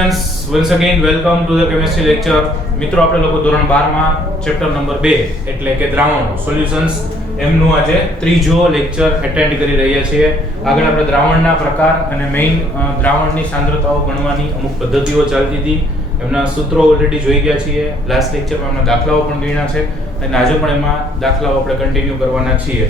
Students, once again welcome to the chemistry lecture. મિત્રો, આપણે લોકો ધોરણ 12 માં ચેપ્ટર નંબર 2 એટલે કે દ્રાવણો સોલ્યુશન્સ એમનું આજે ત્રીજો લેક્ચર એટેન્ડ કરી રહ્યા છીએ. આગળ આપણે દ્રાવણના પ્રકાર અને મેઇન દ્રાવણની સાંદ્રતાઓ ગણવાની અમુક પદ્ધતિઓ ચાલતી હતી. એમના સૂત્રો ઓલરેડી જોઈ ગયા છીએ. લાસ્ટ લેક્ચરમાં એમના દાખલાઓ પણ ગણ્યા છે અને આજે પણ એમાં દાખલાઓ આપણે કન્ટિન્યુ કરવાના છીએ.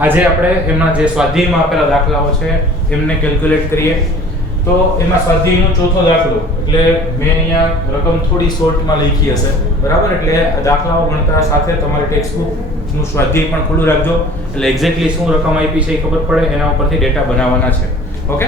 આજે આપણે એમના જે સ્વાધ્યાયમાં આપેલા દાખલાઓ છે એમને કેલ્ક્યુલેટ કરીએ. તો એમાં સ્વાધ્યાયનો ચોથો દાખલો, એટલે મેં અહીંયા રકમ થોડી શોર્ટમાં લખી હશે, બરાબર? એટલે દાખલાઓ ગણતા સાથે તમારે ટેક્સ્ટબુક નું સ્વાધ્યાય પણ ખુલ્લું રાખજો, એટલે એક્ઝેક્ટલી શું રકમ આપી છે એ ખબર પડે, એના ઉપરથી ડેટા બનાવવાના છે. ઓકે,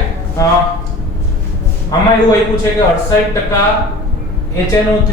આમાં એવું આપ્યું છે કે 68% HNO3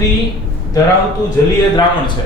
ધરાવતું જલીય દ્રાવણ છે,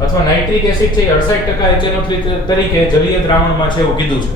અથવા નાઇટ્રિક એસિડ છે 68% HNO3 તરીકે જલીય દ્રાવણમાં છે એવું કીધું છે.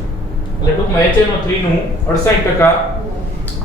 એટલે ટૂંકમાં HNO3 નું 68%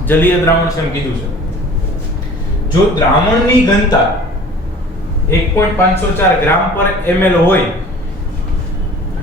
જલીય દ્રાવણ છે એમ કીધું છે. જો દ્રાવણની ઘનતા 1.504 ગ્રામ પર ml હોય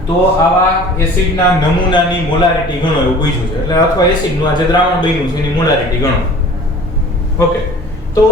તો આવા એસિડના નમૂનાની મોલારિટી ગણો એવું પૂછ્યું છે. એટલે અથવા એસિડનું આ જે દ્રાવણ બન્યું છે એની મોલારિટી ગણો. ઓકે, તો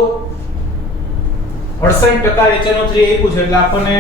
68% HNO3 આપ્યું છે એટલે આપણને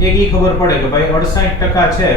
એક ઈ ખબર પડે કે ભાઈ 68% છે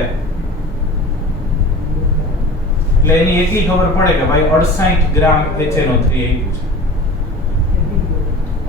એટલે એની એટલી ખબર પડે કે ભાઈ 68 ગ્રામ HNO3 આપ્યું છે.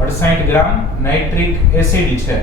68 ગ્રામ નાઇટ્રિક એસિડ છે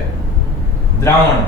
દ્રાવણ.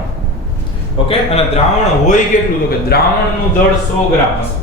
ઓકે, અને દ્રાવણ હોય કેટલું? તો કે દ્રાવણનું દળ 100 ગ્રામ હશે.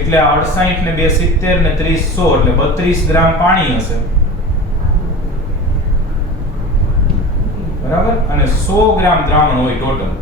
એટલે આ 68 ને 2 70 ને 30 100 એટલે 32 ગ્રામ પાણી હશે, બરાબર? અને 100 ગ્રામ દ્રાવણ હોય ટોટલ.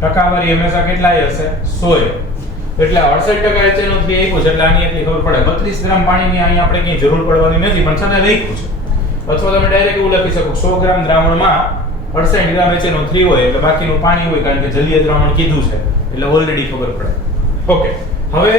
ટકાવારી હંમેશા કેટલાય હશે? 100. એટલે 68% HNO3 આપ્યું છે એટલે આની એટલી ખબર પડે. 32 ગ્રામ પાણીની અહીંયા આપણે કઈ જરૂર પડવાની નથી, પણ છતાં લખ્યું છે. અથવા તમે ડાયરેક્ટ એવું લખી શકો 100 ગ્રામ દ્રાવણમાં 68 ગ્રામ HNO3 હોય એટલે બાકીનું પાણી હોય, કારણ કે જલીય દ્રાવણ કીધું છે એટલે ઓલરેડી ખબર પડે. ઓકે, હવે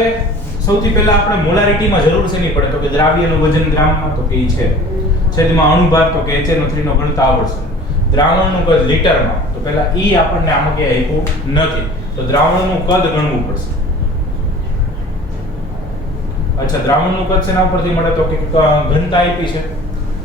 સૌથી પહેલા આપણે મોલારિટીમાં જરૂર છે નહીં પડે તો કે દ્રાવ્યનું વજન ગ્રામમાં તો કે છે, છેદમાં અણુભાર તો કે HNO3 નો ગણતા આવડશે. દ્રાવણનું કદ લીટરમાં તો પહેલા ઈ આપણને આમાં કે આપ્યું નથી, તો દ્રાવણનું કદ ગણવું પડશે. અચ્છા, દ્રાવણનું કદ શેના ઉપરથી મળે? તો કે ઘનતા આપી છે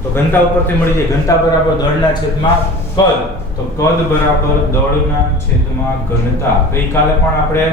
તો ઘનતા ઉપરથી મળી જાય. ઘનતા બરાબર દળના છેદમાં કદ, તો કદ બરાબર દળના છેદમાં ઘનતા. ગઈકાલે પણ આપણે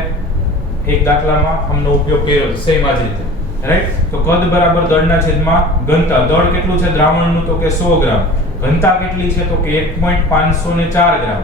એક દાખલામાં આમનો ઉપયોગ કર્યો હતો, સેમ આ જ રીતે, રાઈટ? તો કદ બરાબર દળના છેદમાં ઘનતા. દળ કેટલું છે દ્રાવણનું? તો કે 100 ગ્રામ. ઘનતા કેટલી છે? તો કે 1.504 ગ્રામ.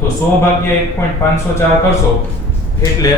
તો 100 ભાગ્યા 1.504 કરશો એટલે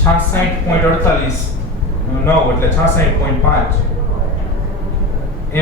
66.48 9 એટલે 66.5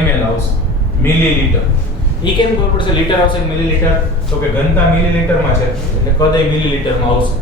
ml આવશે, મિલીલીટર. ઈ કેમ ખબર પડશે લીટર આવશે કે મિલીલીટર? તો કે ઘનતા મિલીલીટરમાં છે એટલે કદ એ મિલીલીટરમાં આવશે.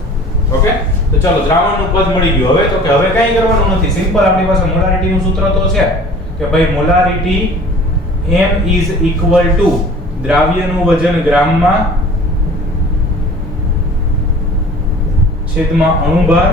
ઓકે, તો ચાલો દ્રાવણનું કદ મળી ગયું. હવે તો કે હવે કંઈ કરવાનું નથી, સિમ્પલ આપણી પાસે મોલારિટીનું સૂત્ર તો છે કે ભાઈ molarity m is equal to દ્રાવ્યનું વજન ગ્રામમાં છેદમાં અણુભાર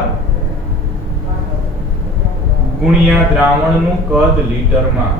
ગુણ્યા દ્રાવણનું કદ લીટરમાં.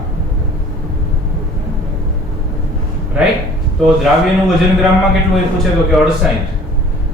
રાઈટ? તો દ્રાવ્યનું વજન ગ્રામમાં કેટલું આપ્યું છે? તો કે 68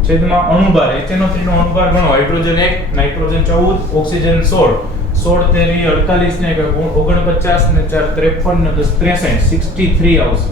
છેદમાં અણુભાર. HNO3 નો અણુભાર ગણો. Hydrogen 1, nitrogen 14, oxygen 16. 16 તેરી 48 ને 49 ને 4 53 ને 10 63 63 આવશે.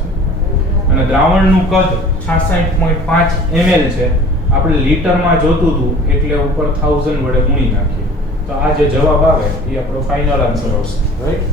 અને દ્રાવણનું કદ 66.5 ml છે. આપણે લીટરમાં જોતું હતું એટલે ઉપર 1000 વડે ગુણી નાખીએ તો આ જે જવાબ આવે એ આપણો ફાઇનલ આન્સર આવશે, રાઈટ?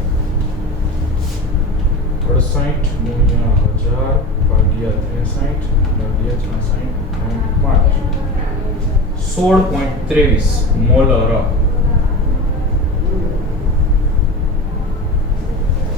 68 ગુણ્યા 1000 ભાગ્યા 63 ભાગ્યા 66.5 16.23 મોલર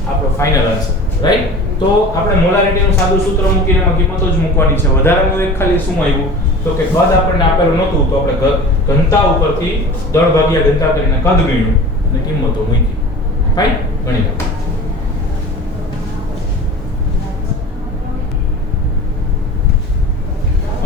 આપણો ફાઇનલ આન્સર, રાઈટ? તો આપણે મોલારિટીનું સાદું સૂત્ર મૂકીને એમાં કિંમતો જ મૂકવાની છે. વધારાનું એક ખાલી શું આવ્યું તો કે કદ આપણને આપેલું નહોતું તો આપણે ઘનતા ઉપરથી દળ ભાગ્યા ઘનતા કરીને કદ ગણ્યું અને કિંમતો મૂકી. ફાઇન, ગણી લો.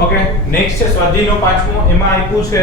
ઓકે, નેક્સ્ટ છે સ્વાધ્યાયનો પાંચમો. એમાં આપ્યું છે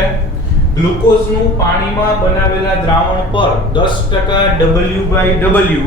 ગ્લુકોઝનું પાણીમાં બનાવેલા દ્રાવણ પર 10% W/W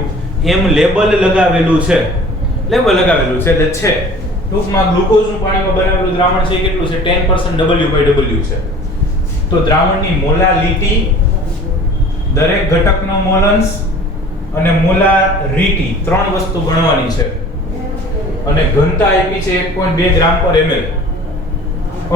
એમ લેબલ લગાવેલું છે. લેબલ લગાવેલું છે એટલે છે ટૂંકમાં ગ્લુકોઝનું પાણીમાં બનાવેલું દ્રાવણ છે એ કેટલું છે 10% W/W છે. તો દ્રાવણની મોલાલિટી, દરેક ઘટકનો મોલન્સ અને મોલારિટી ત્રણ વસ્તુ ગણવાની છે અને ઘનતા આપી છે 1.2 ગ્રામ પર ml.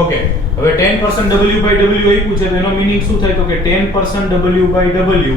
ઓકે, હવે 10% W/W આપ્યું છે તો એનો મીનિંગ શું થાય તો કે 10% W/W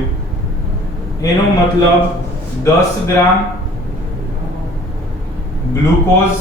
એનો મતલબ 10 ગ્રામ ગ્લુકોઝ,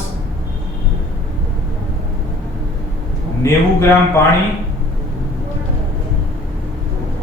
90 ગ્રામ પાણી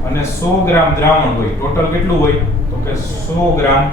અને 100 ગ્રામ દ્રાવણ હોય. ટોટલ કેટલું હોય તો કે 100 ગ્રામ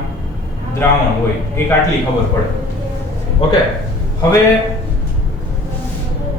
દ્રાવણ હોય. એક આટલી ખબર પડે. ઓકે, હવે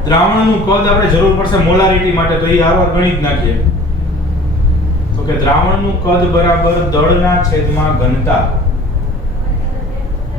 દ્રાવણનું કદ આપણે જરૂર પડશે મોલારિટી માટે, તો એ આરવાર ગણિત નાખીએ તો કે દ્રાવણનું કદ બરાબર દળના છેદમાં ઘનતા.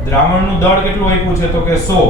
દ્રાવણનું દળ કેટલું આપ્યું છે તો કે 100,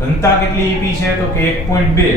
ઘનતા કેટલી આપી છે તો કે 1.2,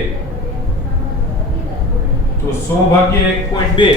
તો 100 ભાગ્યા 1.2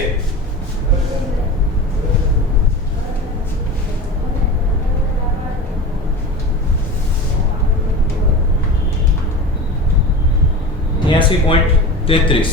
83.33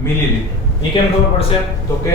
મિલીલીટર. એ કેમ ખબર પડશે તો કે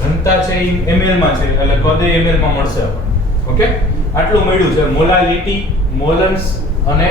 ઘનતા છે એ ml માં છે એટલે કદ ml માં મળશે આપણને. ઓકે, આટલું મળ્યું છે. મોલાલિટી, મોલન્સ અને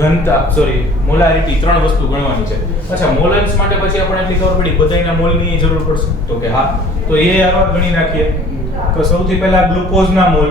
ઘનતા, સોરી મોલારિટી ત્રણ વસ્તુ ગણવાની છે. અચ્છા, મોલન્સ માટે પછી આપણે એટલી ખબર પડી બધાયના મોલની જરૂર પડશે તો કે હા, તો એ આવા ગણી નાખીએ. તો સૌથી પહેલા ગ્લુકોઝના મોલ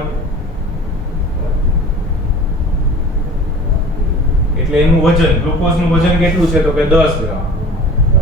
એટલે એનું વજન, ગ્લુકોઝનું વજન કેટલું છે તો કે 10 ગ્રામ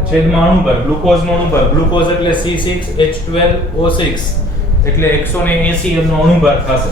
છેદમાં અણુભાર. ગ્લુકોઝનો અણુભાર, ગ્લુકોઝ એટલે C6H12O6 એટલે 180 એમનો અણુભાર થશે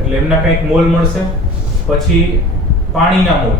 એટલે એમના કંઈક મોલ મળશે. પછી પાણીના મોલ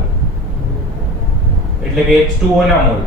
એટલે કે H2O ના મોલ,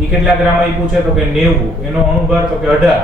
એ કેટલા ગ્રામ આપ્યું છે તો કે 90, એનો અણુભાર તો કે 18,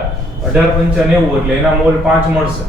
18 × 90 એટલે એના મોલ 5 મળશે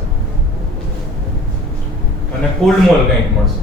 અને કુલ મોલ કંઈક મળશે.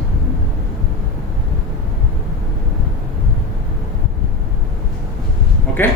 ઓકે,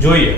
જોઈએ.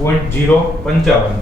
.055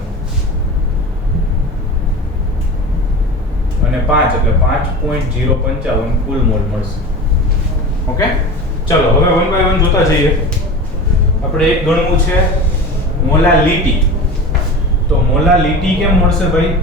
અને 5 એટલે 5.055 કુલ મોલ મળશે. ઓકે, ચલો હવે વન બાય વન જોતા જઈએ. આપણે એક ગણવું છે મોલાલિટી. તો મોલાલિટી કેમ મળશે ભાઈ?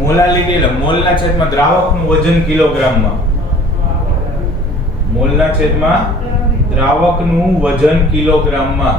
મોલાલિટી એટલે મોલના છેદમાં દ્રાવકનું વજન કિલોગ્રામમાં. મોલના છેદમાં દ્રાવકનું વજન કિલોગ્રામમાં.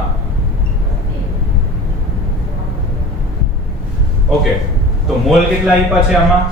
ઓકે, તો મોલ કેટલા આપ્યા છે આમાં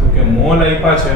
તો કે મોલ આપ્યા છે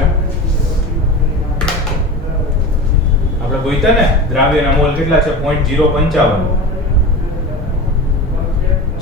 આપણે ગોઈતા ને દ્રાવ્યના મોલ કેટલા છે 0.055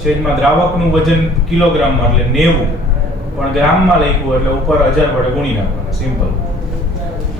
છેદમાં દ્રાવકનું વજન કિલોગ્રામમાં એટલે 90, પણ ગ્રામમાં લખ્યું એટલે ઉપર 1000 વડે ગુણી નાખવાનું. સિમ્પલ.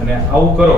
અને આવું કરો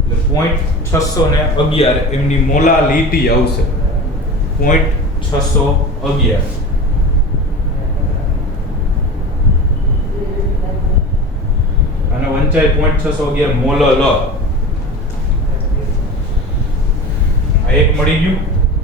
એટલે 0.611 એમની મોલાલિટી આવશે. 0.611 અને વંચાય 0.611 મોલલ. આ એક મળી ગયું.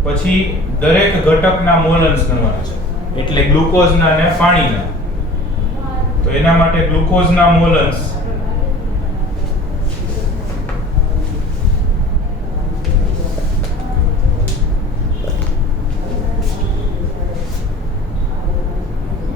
પછી દરેક ઘટકના મોલન્સ ગણવાના છે એટલે ગ્લુકોઝના અને પાણીના. તો એના માટે ગ્લુકોઝના મોલન્સ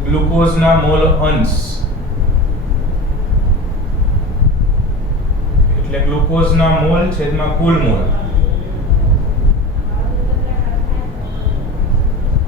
ગ્લુકોઝના મોલ અંશ એટલે ગ્લુકોઝના મોલ છેદમાં કુલ મોલ.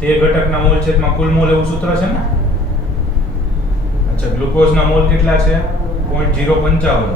તે ઘટકના મોલ છેદમાં કુલ મોલ એવું સૂત્ર છે ને. અચ્છા, ગ્લુકોઝના મોલ કેટલા છે 0.055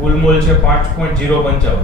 કુલ મોલ છે 5.055.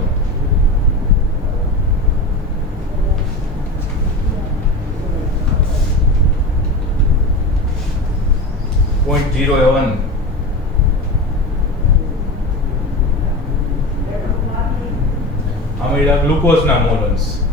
આ મળ્યા ગ્લુકોઝના મોલન્સ.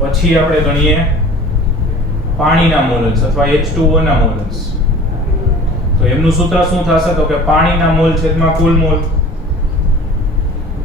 પછી આપણે ગણીએ પાણીના મોલન્સ અથવા H2O ના મોલન્સ. તો એમનું સૂત્ર શું થશે તો કે પાણીના મોલ છેદમાં કુલ મોલ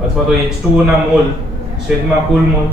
અથવા તો H2O ના મોલ છેદમાં કુલ મોલ.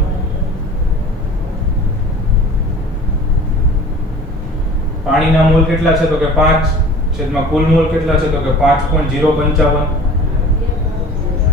પાણીના મોલ કેટલા છે તો કે 5 છેદમાં કુલ મોલ કેટલા છે તો કે 5.055.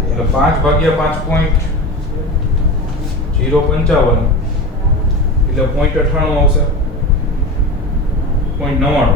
એટલે 5 ભાગ્યા 5.055 એટલે 0.98 આવશે. 0.99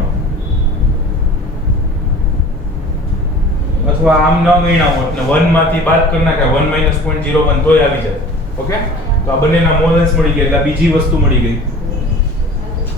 અથવા આમ ન ગણ્યા હોત એટલે 1 માંથી બાદ કરી નાખ્યા 1 - 0.01 તોય આવી જાય. ઓકે, તો આ બંનેના મોલન્સ મળી ગયા એટલે બીજી વસ્તુ મળી ગઈ.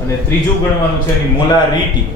અને ત્રીજું ગણવાનું છે એની મોલારિટી.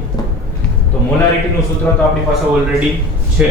તો મોલારિટી નું સૂત્ર તો આપણી પાસે ઓલરેડી છે.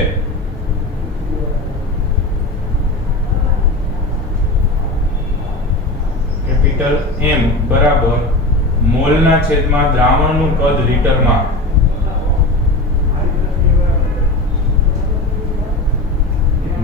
કેપિટલ M બરાબર મોલના છેદમાં દ્રાવણનું કદ લીટરમાં.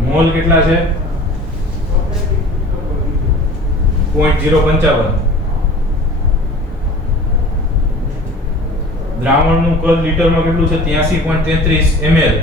મોલ કેટલા છે 0.055. દ્રાવણનું કદ લીટરમાં કેટલું છે 83.33 ml.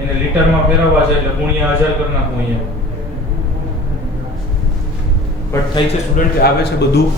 એને લીટરમાં ફેરવવા છે એટલે ગુણ્યા 1000 કરી નાખું અહીંયા. કટ થાય છે સ્ટુડન્ટ? આવે છે બધું?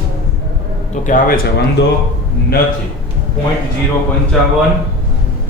તો કે આવે છે, વાંધો નથી. 0.055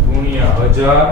ગુણ્યા 1000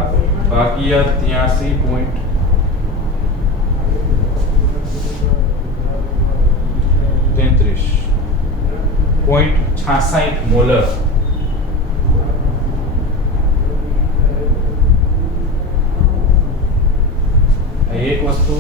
ભાગ્યા 83.66 મોલર. એક વસ્તુ,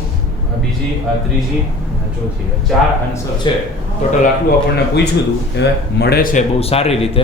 આ બીજી, આ ત્રીજી, આ ચોથી, આ 4 આન્સર છે. ટોટલ આટલું આપણને પૂછ્યું હતું. હવે મળે છે બહુ સારી રીતે.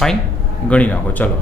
ફાઇન, ગણી નાખો. ચલો,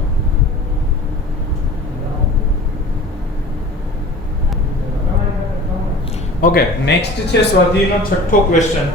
ઓકે. નેક્સ્ટ છે સ્વાધ્યાયનો છઠ્ઠો ક્વેશ્ચન.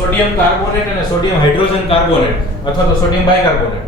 સોડિયમ કાર્બોનેટ અને સોડિયમ હાઇડ્રોજન કાર્બોનેટ અથવા તો સોડિયમ બાયકાર્બોનેટ.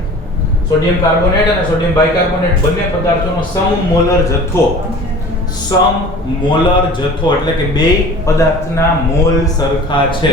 સોડિયમ કાર્બોનેટ અને સોડિયમ બાયકાર્બોનેટ બંને પદાર્થોનો સમમોલર જથ્થો. સમમોલર જથ્થો એટલે કે બે પદાર્થના મોલ સરખા છે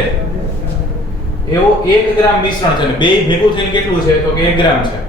એવો 1 ગ્રામ મિશ્રણ છે. બે ભેગું થઈને કેટલું છે તો કે 1 ગ્રામ છે.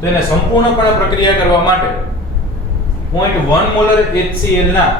તો એને સંપૂર્ણપણે પ્રક્રિયા કરવા માટે 0.1 મોલર HCl ના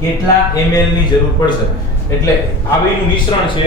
કેટલા ml ની જરૂર પડશે. એટલે આ બેનું મિશ્રણ છે,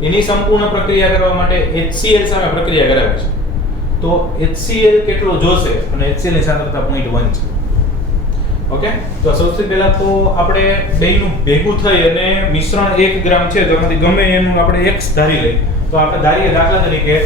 એની સંપૂર્ણ પ્રક્રિયા કરવા માટે HCl સામે પ્રક્રિયા કરાવે છે. તો HCl કેટલો જોશે અને HCl ની સાંદ્રતા 0.1 છે. ઓકે, તો સૌથી પહેલા તો આપણે બેયનું ભેગું થઈ અને મિશ્રણ 1 ગ્રામ છે તો એમાંથી ગમે એનું આપણે x ધારી લઈએ. તો આપણે ધારીએ દાખલા તરીકે,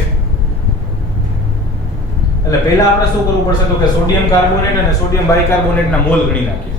એટલે પહેલા આપણે શું કરવું પડશે તો કે સોડિયમ કાર્બોનેટ અને સોડિયમ બાયકાર્બોનેટના મોલ ગણી નાખીએ.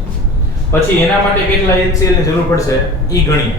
પછી એના માટે કેટલા HCl ની જરૂર પડશે ઈ ગણીએ.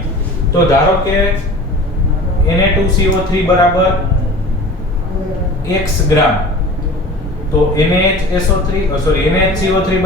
તો ધારો કે Na2CO3 બરાબર x ગ્રામ, તો NaHCO3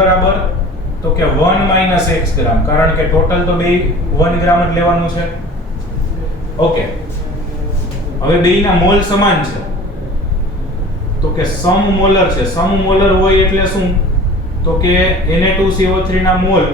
બરાબર તો કે 1 - x ગ્રામ, કારણ કે ટોટલ તો બે 1 ગ્રામ જ લેવાનું છે. ઓકે, હવે બેયના મોલ સમાન છે તો કે સમમોલર છે. સમમોલર હોય એટલે શું તો કે Na2CO3 ના મોલ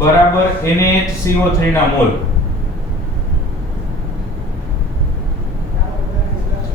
બરાબર NaHCO3 ના મોલ.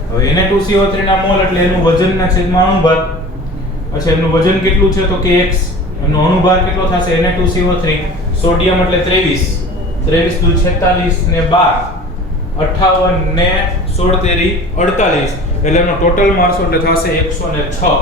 હવે Na2CO3 ના મોલ એટલે એનું વજનના છેદમાં અણુભાર. અચ્છા, એનું વજન કેટલું છે તો કે x. એનો અણુભાર કેટલો થશે Na2CO3? સોડિયમ એટલે 23 દુ 46 ને 12 58 ને 16 તેરી 48 એટલે એનો ટોટલ મારશો એટલે થશે 106.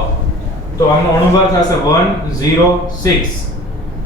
તો આમનો અણુભાર થશે 106.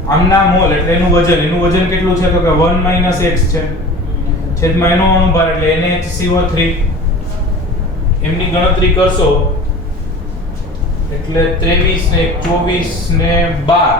આમના મોલ એટલે એનું વજન કેટલું છે તો કે 1 - x છે છેદમાં એનો અણુભાર એટલે NaHCO3. એમની ગણતરી કરશો એટલે 23 ને 24 ને 12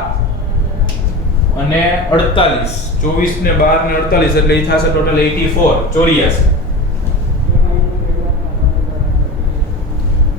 અને 48. 24 ને 12 ને 48 એટલે એ થશે ટોટલ 84.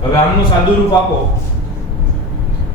હવે આમનું સાદું રૂપ આપો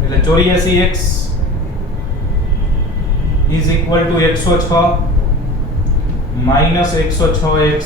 એટલે 84x is equal to 106 minus 106x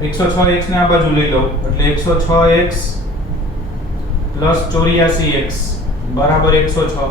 106x ને આ બાજુ લઈ લો એટલે 106x plus 84x બરાબર 106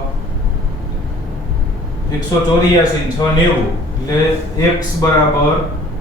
184 690 એટલે x બરાબર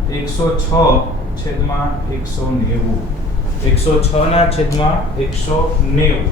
106 છેદમાં 190 106 ના છેદમાં 190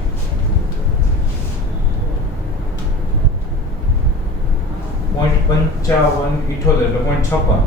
0.55 એટલે 0.56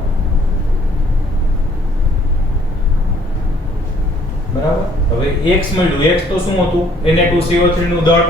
બરાબર હવે x મળ્યું x તો શું હતું Na2CO3 નું દળ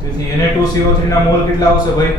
તેથી Na2CO3 ના મોલ કેટલા આવશે ભાઈ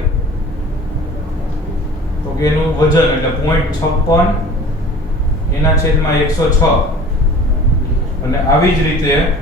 તો કે એનું વજન એટલે 0.56 એના છેદમાં 106 અને આવી જ રીતે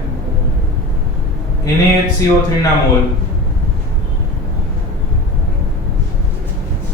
NaHCO3 ના મોલ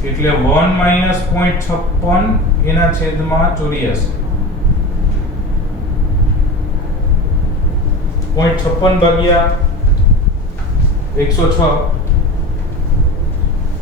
એટલે 1 minus 0.56 એના છેદમાં 84 0.56 ભાગ્યા 106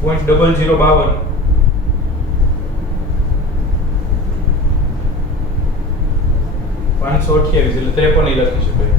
0.0052 528 એટલે 53 લખી શકાય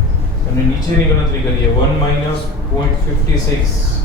અને નીચેની ગણતરી કરીએ 1 minus 0.56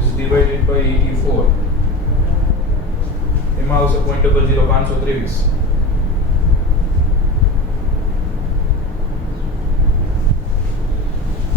is divided by 84 એમાં આવશે 0.00523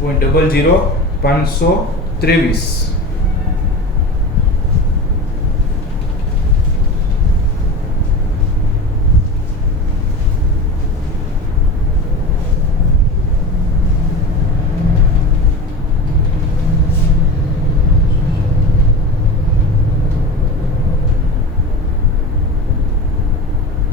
0.00523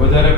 વધારે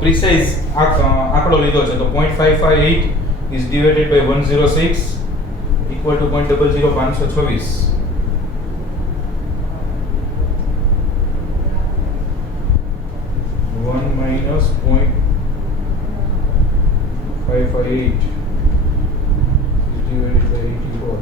પ્રિસાઇઝ આંકડો લીધો છે તો 0.558 is divided by 106 equal to 0.00526 1 minus 0.558 is divided by 84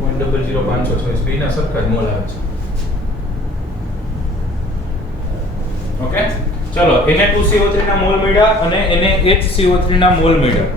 0.00526 બેના સરખા જ મોલ આવે છે ઓકે ચલો Na2CO3 ના મોલ મળ્યા અને NaHCO3 ના મોલ મળ્યા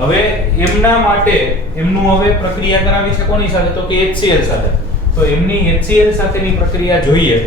હવે એમના માટે એમનું હવે પ્રક્રિયા કરાવી છે કોની સાથે તો કે HCl સાથે તો એમની HCl સાથેની પ્રક્રિયા જોઈએ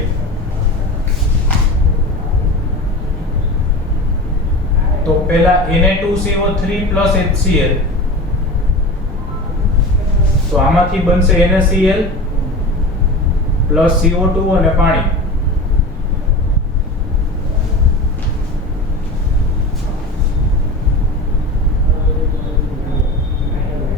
તો પહેલા Na2CO3 HCl તો આમાંથી બનશે NaCl CO2 અને પાણી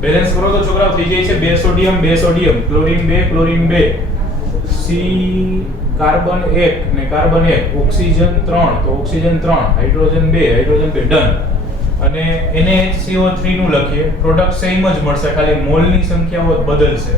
બેલેન્સ કરો તો છોકરાઓ થઈ જાય છે 2 સોડિયમ ક્લોરીન 2 સી કાર્બન 1 ને કાર્બન 1 ઓક્સિજન 3 તો ઓક્સિજન 3 હાઇડ્રોજન 2 ડન અને NaHCO3 નું લખીએ પ્રોડક્ટ સેમ જ મળશે ખાલી મોલની સંખ્યાઓ બદલશે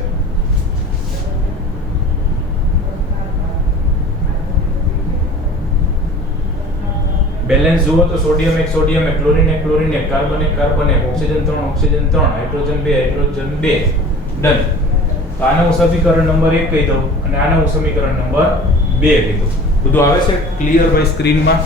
બેલેન્સ જુઓ તો sodium 1 chlorine 1 carbon 1 oxygen 3 hydrogen 2 done તો આને હું સમીકરણ નંબર 1 કહી દઉં અને આને હું સમીકરણ નંબર 2 કહી દઉં બધું આવે છે ક્લિયર ભાઈ સ્ક્રીનમાં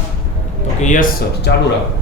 તો કે યસ સર ચાલુ રાખો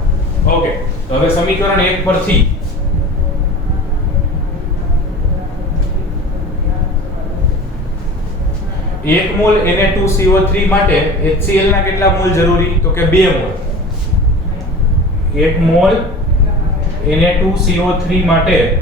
ઓકે તો હવે સમીકરણ 1 પરથી એક મોલ Na2CO3 માટે HCl ના કેટલા મોલ જરૂરી તો કે 2 મોલ 1 મોલ Na2CO3 માટે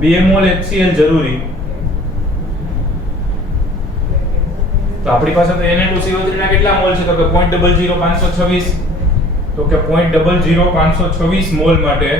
2 મોલ HCl જરૂરી તો આપણી પાસે તો Na2CO3 ના કેટલા મોલ છે તો કે 0.00526 તો કે 0.00526 મોલ માટે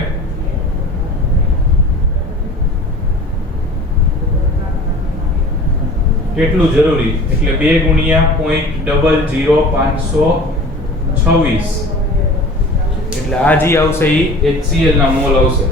કેટલું જરૂરી એટલે 2 ગુણ્યા 0.00526 એટલે આ જે આવશે ઈ HCl ના મોલ આવશે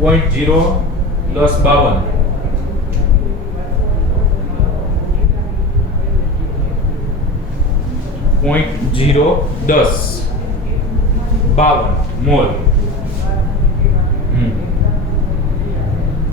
0.01052 0.01052 મોલ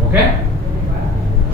ઓકે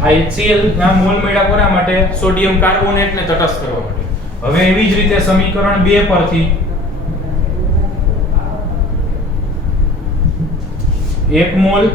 આ HCl ના મોલ મળ્યા કોના માટે સોડિયમ કાર્બોનેટ ને તટસ્થ કરવા માટે હવે એવી જ રીતે સમીકરણ 2 પરથી 1 મોલ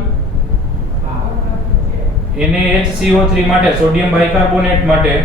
NaHCO3 માટે સોડિયમ બાયકાર્બોનેટ માટે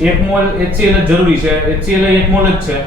1 મોલ HCl જ જરૂરી છે HCl 1 મોલ જ છે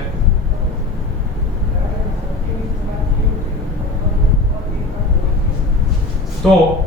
તો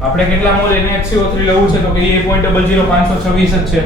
આપણે કેટલા મોલ NaHCO3 લેવું છે તો કે એ 0.00526 જ છે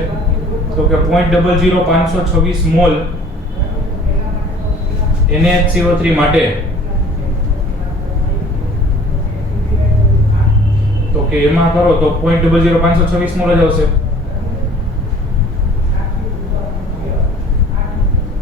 તો કે 0.00526 મોલ NaHCO3 માટે તો કે એમાં કરો તો 0.00526 મોલ જ આવશે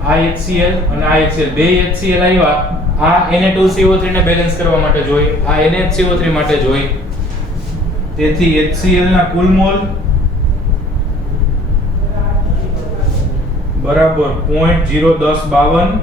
આ HCl અને આ HCl બે HCl આવ્યા આ Na2CO3 ને બેલેન્સ કરવા માટે જોઈ આ NaHCO3 માટે જોઈ તેથી HCl ના કુલ મોલ બરાબર 0.01052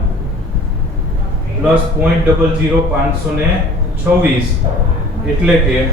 પ્લસ 0.00526 એટલે કે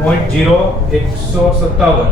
0.0157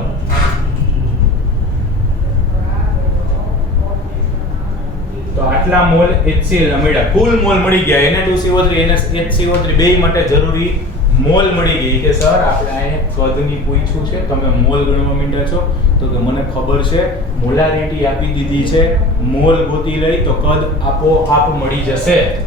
તો આટલા મોલ HCl ના મળ્યા કુલ મોલ મળી ગયા Na2CO3 NaHCO3 બે માટે જરૂરી મોલ મળી ગઈ કે સર આપણે અહીંયા કદની પૂછ્યું છે તમે મોલ ગણવા માંડ્યા છો તો કે મને ખબર છે મોલારિટી આપી દીધી છે મોલ ગોતી લઈ તો કદ આપોઆપ મળી જશે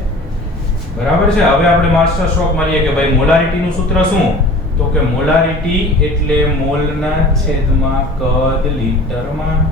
બરાબર છે હવે આપણે માસ્ટર સ્ટ્રોક મારીએ કે ભાઈ મોલારિટી નું સૂત્ર શું તો કે મોલારિટી એટલે મોલના છેદમાં કદ લીટરમાં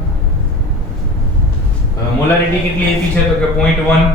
મોલારિટી કેટલી આપી છે તો કે 0.1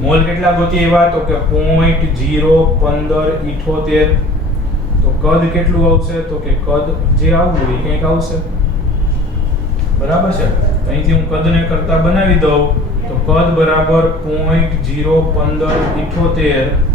મોલ કેટલા ગોતી આવ્યા તો કે 0.01578 તો કદ કેટલું આવશે તો કે કદ જે આવવું હોય કંઈક આવશે બરાબર છે અહીંથી હું કદને કરતા બનાવી દઉં તો કદ બરાબર 0.01578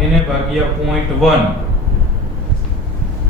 એને ભાગ્યા 0.1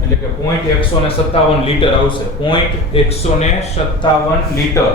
એટલે કે 0.157 લીટર આવશે 0.157 લીટર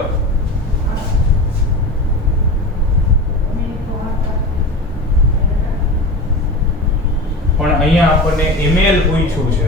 પણ અહીંયા આપણને ml પૂછ્યું છે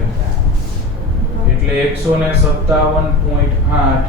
એટલે 157.8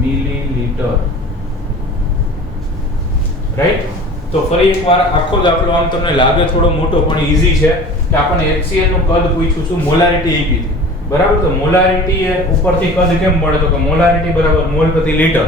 મિલીલીટર રાઈટ તો ફરી એકવાર આખો દાખલો આમ તમને લાગે થોડો મોટો પણ ઈઝી છે કે આપણને HCl નું કદ પૂછ્યું છું મોલારિટી આપી હતી બરાબર તો મોલારિટી ઉપરથી કદ કેમ મળે તો કે મોલારિટી બરાબર મોલ પ્રતિ લીટર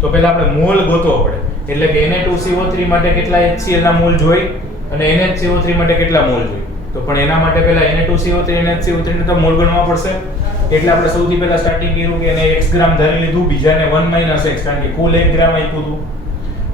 તો પહેલા આપણે મોલ ગોતવો પડે એટલે કે Na2CO3 માટે કેટલા HCl ના મોલ જોઈ અને NaHCO3 માટે કેટલા મોલ જોઈ તો પણ એના માટે પહેલા Na2CO3 NaHCO3 ને તો મોલ ગણવા પડશે એટલે આપણે સૌથી પહેલા સ્ટાર્ટિંગ કર્યું કે એને x ગ્રામ ધારી લીધું બીજાને 1 - x કારણ કે કુલ 1 ગ્રામ આપ્યું હતું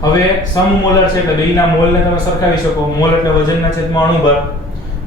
હવે સમમોલર છે એટલે બેયના મોલને તમે સરખાવી શકો મોલ એટલે વજનના છેદમાં અણુભાર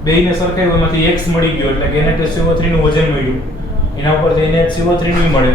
બેયને સરખાવ્યું એમાંથી x મળી ગયો એટલે કે Na2CO3 નું વજન મળ્યું એના ઉપરથી NaHCO3 નું મળે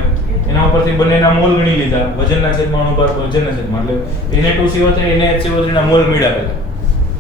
એના ઉપરથી બંનેના મોલ ગણી લીધા વજનના છેદમાં અણુભાર વજનના છેદમાં એટલે Na2CO3 NaHCO3 ના મોલ મળ્યા પહેલા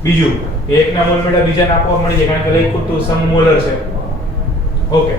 બીજું એકના મોલ મળ્યા બીજાને આપવા મળી જાય કારણ કે લઈ ખુદતું સમમોલર છે ઓકે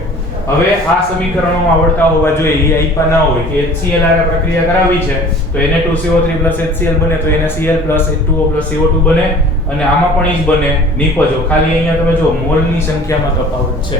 હવે આ સમીકરણોમાં આવડતા હોવા જોઈએ એ આપ્યા ના હોય કે HCl આરે પ્રક્રિયા કરાવી છે તો Na2CO3 HCl બને તો NaCl H2O CO2 બને અને આમાં પણ ઈ જ બને નીપજો ખાલી અહીંયા તમે જો મોલની સંખ્યામાં તફાવત છે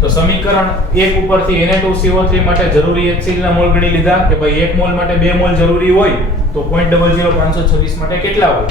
તો સમીકરણ 1 ઉપરથી Na2CO3 માટે જરૂરી HCl ના મોલ ગણી લીધા કે ભાઈ 1 મોલ માટે 2 મોલ જરૂરી હોય તો 0.00526 માટે કેટલા હોય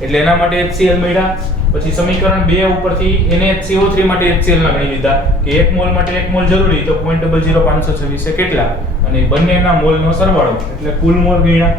એટલે એના માટે HCl મળ્યા પછી સમીકરણ 2 ઉપરથી NaHCO3 માટે HCl ના ગણી લીધા કે 1 મોલ માટે 1 મોલ જરૂરી તો 0.00526 છે કેટલા અને બંનેના મોલનો સરવાળો એટલે કુલ મોલ ગણ્યા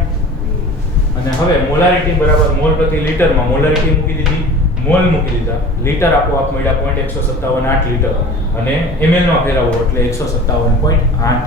અને હવે મોલારિટી બરાબર મોલ પ્રતિ લીટરમાં મોલારિટી મૂકી દીધી મોલ મૂકી દીધા લીટર આપોઆપ મળ્યા 0.157 લીટર અને ml નો ફેરવો એટલે 157.8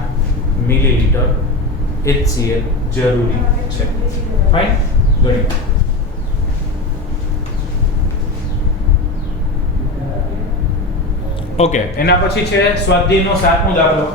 મિલીલીટર HCl જરૂરી છે. ફાઇન, ગણિત. ઓકે, એના પછી છે સ્વાધ્યાયનો 7મો દાખલો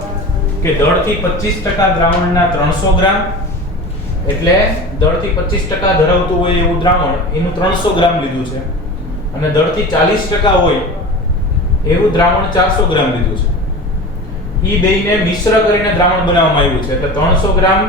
કે દળથી 25% દ્રાવણના 300 ગ્રામ, એટલે દળથી 25% ધરાવતું હોય એવું દ્રાવણ એનું 300 ગ્રામ લીધું છે, અને દળથી 40% હોય એવું દ્રાવણ 400 ગ્રામ લીધું છે. ઈ બેયને મિશ્ર કરીને દ્રાવણ બનાવવામાં આવ્યું છે. એટલે 300 ગ્રામ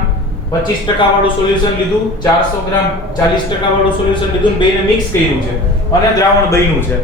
25% વાળું સોલ્યુશન લીધું, 400 ગ્રામ 40% વાળું સોલ્યુશન લીધું, બેયને મિક્સ કર્યું છે અને દ્રાવણ બન્યું છે.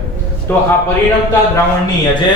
તો આ પરિણમતા દ્રાવણની જે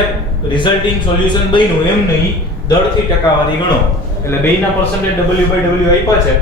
રિઝલ્ટિંગ સોલ્યુશન બન્યું એમ નહીં, દળથી ટકાવારી ગણો. એટલે બેયના પર્સન્ટેજ W/W આપ્યા છે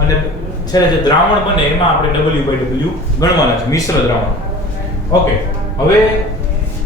અને છે જે દ્રાવણ બને એમાં આપણે W/W ગણવાના છે, મિશ્ર દ્રાવણ. ઓકે, હવે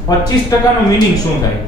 25% નો મીનિંગ શું થાય?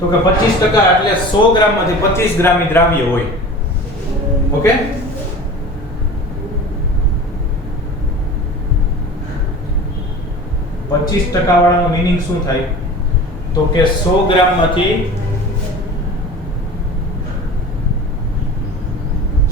તો કે 25% એટલે 100 ગ્રામ માંથી 25 ગ્રામ દ્રાવ્ય હોય. ઓકે, %25 વાળાનો મીનિંગ શું થાય? તો કે 100 ગ્રામ માંથી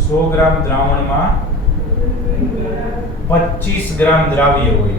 100 ગ્રામ દ્રાવણમાં 25 ગ્રામ દ્રાવ્ય હોય.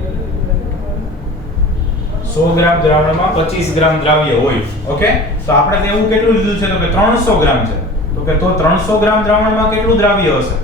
100 ગ્રામ દ્રાવણમાં 25 ગ્રામ દ્રાવ્ય હોય. ઓકે, તો આપણે તો એવું કેટલું લીધું છે? તો કે 300 ગ્રામ છે. તો કે તો 300 ગ્રામ દ્રાવણમાં કેટલું દ્રાવ્ય હશે?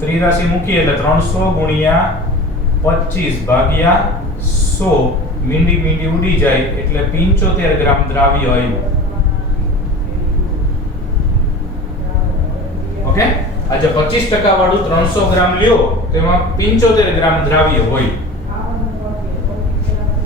ત્રિરાશિ મૂકીએ એટલે 300 ગુણ્યા 25 ભાગ્યા 100, મીંડી ઉડી જાય એટલે 75 ગ્રામ દ્રાવ્ય આવ્યું. ઓકે, આ જે 25% વાળું 300 ગ્રામ લ્યો તેમાં 75 ગ્રામ દ્રાવ્ય હોય.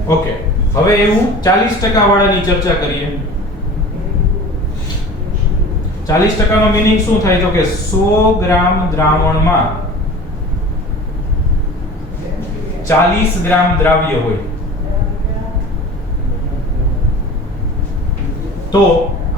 ઓકે, હવે એવું 40% વાળાની ચર્ચા કરીએ. 40% નો મીનિંગ શું થાય? તો કે 100 ગ્રામ દ્રાવણમાં 40 ગ્રામ દ્રાવ્ય હોય. તો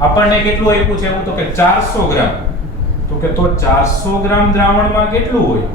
આપણને કેટલું આપ્યું છે? તો કે 400 ગ્રામ. તો કે તો 400 ગ્રામ દ્રાવણમાં કેટલું હોય?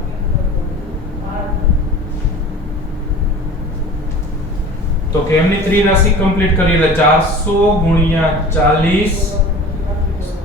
તો કે એમની ત્રિરાશિ કમ્પ્લીટ કરી એટલે 400 ગુણ્યા 40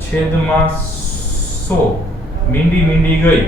છેદમાં 100, મીંડી ગઈ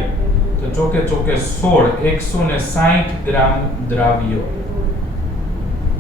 તો ચોકે 16, 160 ગ્રામ દ્રાવ્ય.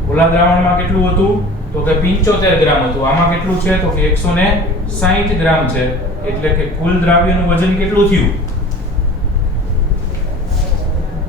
ઓલા દ્રાવણમાં કેટલું હતું? તો કે 75 ગ્રામ હતું. આમાં કેટલું છે? તો કે 160 ગ્રામ છે. એટલે કે કુલ દ્રાવ્યનું વજન કેટલું થયું?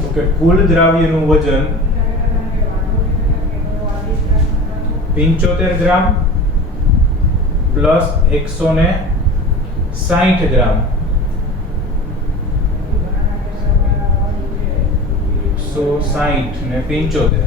તો કે કુલ દ્રાવ્યનું વજન 75 ગ્રામ પ્લસ 160 ગ્રામ, 160 ને 75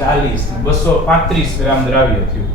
40, 235 ગ્રામ દ્રાવ્ય થયું.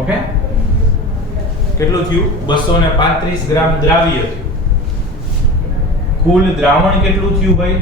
ઓકે, કેટલું થયું? 235 ગ્રામ દ્રાવ્ય થયું. કુલ દ્રાવણ કેટલું થયું ભાઈ?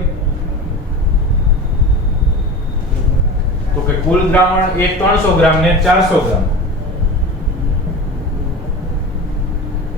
તો કે કુલ દ્રાવણ એક 300 ગ્રામ ને 400 ગ્રામ,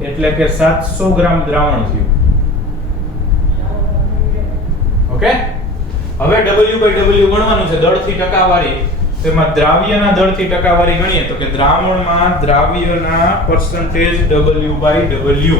એટલે કે 700 ગ્રામ દ્રાવણ થયું. ઓકે, હવે W/W ગણવાનું છે, દળથી ટકાવારી. તેમાં દ્રાવ્યના દળથી ટકાવારી ગણીએ તો કે દ્રાવણમાં દ્રાવ્યના પર્સન્ટેજ W/W.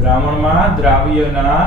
દ્રાવણમાં દ્રાવ્યના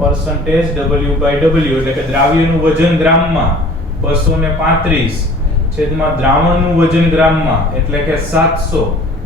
પરસેન્ટેજ W/W એટલે કે દ્રાવ્યનું વજન ગ્રામમાં 235 છેદમાં દ્રાવણનું વજન ગ્રામમાં એટલે કે 700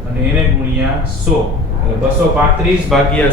અને એને ગુણ્યા 100 એટલે 235 ભાગ્યા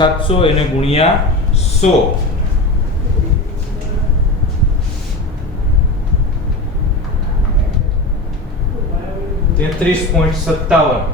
700 એને ગુણ્યા 100. $33.57.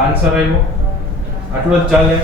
આન્સર આવ્યો. આટલો જ ચાલે.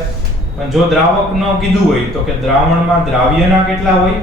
પણ જો દ્રાવક ન કીધું હોય તો કે દ્રાવણમાં દ્રાવ્યના કેટલા હોય?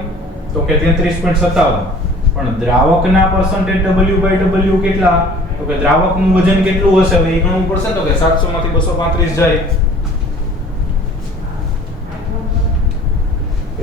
તો કે 33.57. પણ દ્રાવકના પરસેન્ટેજ W/W કેટલા? તો કે દ્રાવકનું વજન કેટલું હશે? હવે એ ગણવું પડશે. તો કે 700 માંથી 235 જાય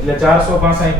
એટલે 465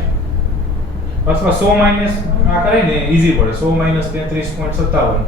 અથવા 100 માઈનસ આ કરે ને ઈઝી પડે. 100 - 33.57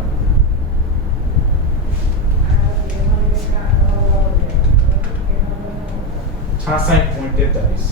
66.43.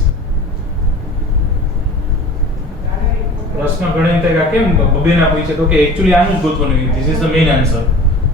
પ્રશ્ન ગણિત કે કેમ બબેના પૂછે તો કે એક્ચ્યુઅલી આનું જ ગોતવાનું છે. This is the main answer.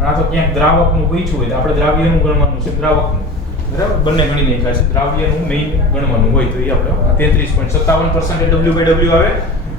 આ તો ક્યાંક દ્રાવકનું પૂછ્યું હોય તો આપણે દ્રાવ્યનું ગણવાનું છે, દ્રાવકનું. બરાબર, બંને ગણી નહીં થાય છે. દ્રાવ્યનું મેઇન ગણવાનું હોય તો એ આપણે 33.57% W/W આવે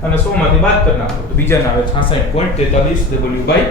અને 100 માંથી બાદ કરી નાખો તો બીજાના આવે 66.43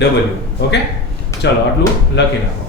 W/W. ઓકે, ચલો આટલું લખી નાખો.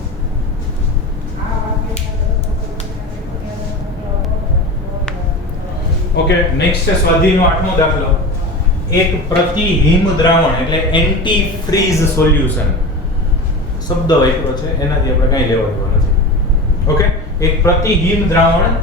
ઓકે, નેક્સ્ટ છે સ્વાધ્યાયનો 8મો દાખલો. એક પ્રતિહિમ દ્રાવણ એટલે એન્ટી ફ્રીઝ સોલ્યુશન શબ્દ વાપર્યો છે, એનાથી આપણે કંઈ લેવા દેવા નથી. ઓકે, એક પ્રતિહિમ દ્રાવણ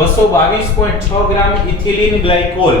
222.6 ગ્રામ ઇથિલિન ગ્લાયકોલ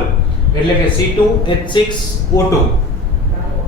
એટલે કે C2H6O2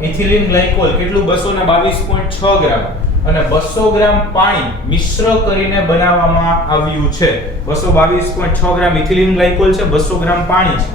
ઇથિલિન ગ્લાયકોલ કેટલું 222.6 ગ્રામ અને 200 ગ્રામ પાણી મિશ્ર કરીને બનાવવામાં આવ્યું છે. 222.6 ગ્રામ ઇથિલિન ગ્લાયકોલ છે, 200 ગ્રામ પાણી છે.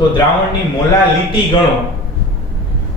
તો દ્રાવણની મોલાલિટી ગણો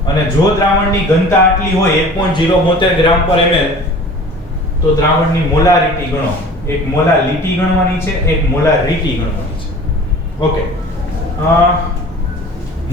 અને જો દ્રાવણની ઘનતા આટલી હોય 1.072 ગ્રામ પર ml તો દ્રાવણની મોલારિટી ગણો. એક મોલાલિટી ગણવાની છે, એક મોલારિટી ગણવાની છે. ઓકે,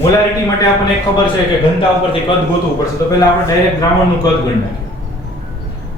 મોલારિટી માટે આપણને એક ખબર છે કે ઘનતા ઉપરથી કદ ગોતવું પડશે. તો પહેલા આપણે ડાયરેક્ટ દ્રાવણનું કદ ગણી નાખીએ.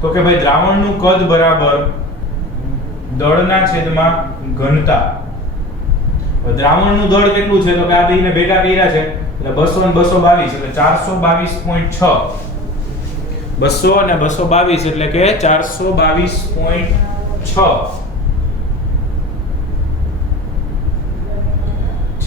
તો કે ભાઈ દ્રાવણનું કદ બરાબર દળના છેદમાં ઘનતા. દ્રાવણનું દળ કેટલું છે તો કે આ બેને ભેગા કર્યા છે એટલે 200 અને 222 એટલે 422.6. 200 અને 222 એટલે કે 422.6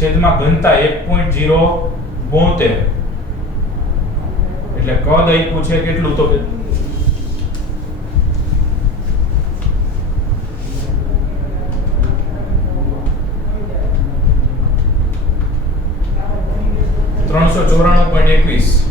છેદમાં ઘનતા 1.072 એટલે કદ આપ્યું છે કેટલું તો કે 394.21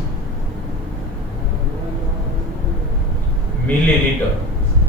મિલીલીટર,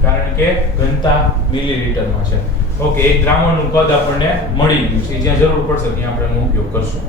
કારણ કે ઘનતા મિલીલીટરમાં છે. ઓકે, એક દ્રાવણનું કદ આપણને મળી ગયું છે. જ્યાં જરૂર પડશે ત્યાં આપણે એનો ઉપયોગ કરશું.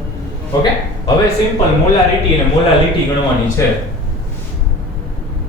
ઓકે, હવે સિમ્પલ મોલારિટી અને મોલાલિટી ગણવાની છે.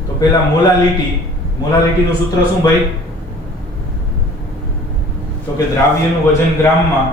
તો પહેલા મોલાલિટીનું સૂત્ર શું ભાઈ? તો કે દ્રાવ્યનું વજન ગ્રામમાં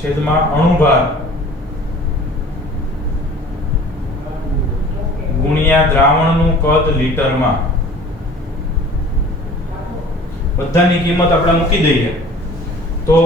છેદમાં અણુભાર ગુણ્યા દ્રાવણનું કદ લીટરમાં. બધાની કિંમત આપણે મૂકી દઈએ તો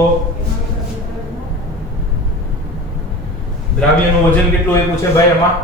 દ્રાવ્યનું વજન કેટલું આપ્યું છે ભાઈ એમાં?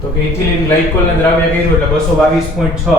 તો કે ઇથિલિન ગ્લાયકોલ ને દ્રાવ્ય કર્યું એટલે 222.6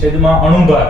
છેદમાં અણુભાર.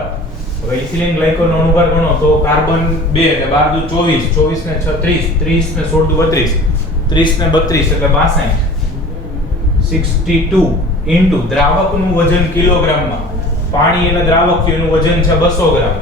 હવે ઇથિલિન ગ્લાયકોલનો અણુભાર ગણો તો કાર્બન 2 એટલે 12 * 24 24 ને 36 30 ને 16 32 30 ને 32 એટલે 62 62 ઇન્ટુ દ્રાવકનું વજન કિલોગ્રામમાં. પાણી એટલે દ્રાવક છે, એનું વજન છે 200 ગ્રામ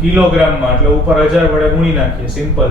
કિલોગ્રામમાં એટલે ઉપર 1000 વડે ગુણી નાખીએ. સિમ્પલ.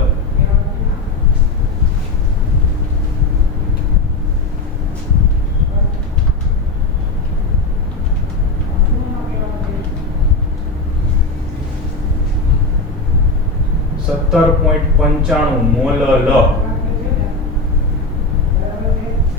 મોલ.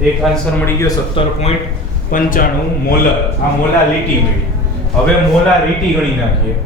એક આન્સર મળી ગયો 17.95 મોલ. આ મોલાલિટી મળી. હવે મોલારિટી ગણી નાખીએ.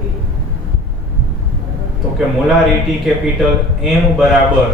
તો કે મોલારિટી કેપિટલ M બરાબર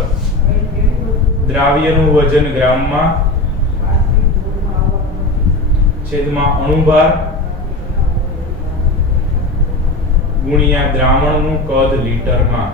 દ્રાવ્યનું વજન ગ્રામમાં છેદમાં અણુભાર ગુણ્યા દ્રાવણનું કદ લીટરમાં.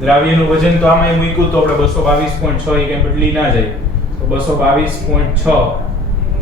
દ્રાવ્યનું વજન તો આમાં મૂક્યું તો આપણે 222.6 એ કેમ બદલી ના જાય તો 222.6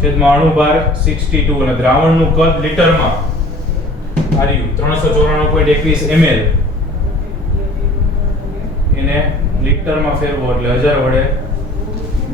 છેદમાં અણુભાર 62 અને દ્રાવણનું કદ લીટરમાં આ રહ્યું 394.21 ml. એને લીટરમાં ફેરવો એટલે 1000 વડે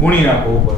ગુણી નાખો ઉપર.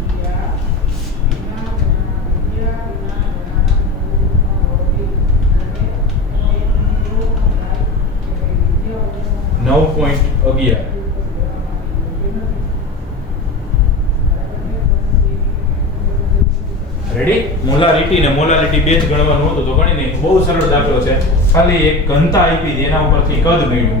રેડી? મોલારિટી ને મોલારિટી બે જ ગણવાનું હતું તો ગણી નહીં. બહુ સરળ દાખલો છે. ખાલી એક ઘનતા આપી છે એના ઉપરથી કદ ગણ્યું.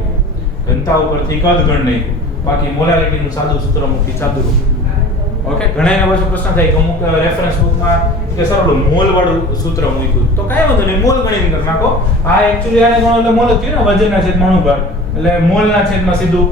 ઘનતા ઉપરથી કદ ગણ નહીં. બાકી મોલારિટી નું સાદું સૂત્ર મૂકી સાદું. ઓકે, ઘણા એના પછી પ્રશ્ન થાય કે અમુક રેફરન્સ બુકમાં કે સરળ મોલ વાળું સૂત્ર મૂક્યું તો કાંઈ વાંધો નહીં, મોલ ગણીને કરી નાખો. આ એક્ચ્યુઅલી આને ગણો એટલે મોલ જ થયું ને, વજનના છેદમાં અણુભાર. એટલે મોલના છેદમાં સીધું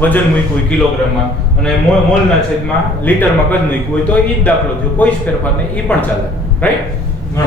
વજન મૂક્યું હોય કિલોગ્રામમાં અને મોલના છેદમાં લીટરમાં કદ મૂક્યું હોય તો એ જ દાખલો થયો, કોઈ જ ફેરફાર નહીં, એ પણ ચાલે. રાઈટ? ગણો.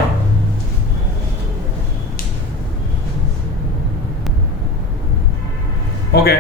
ઓકે,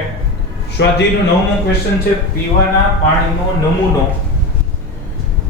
સ્વાધ્યાયનો 9મો ક્વેશ્ચન છે પીવાના પાણીનો નમૂનો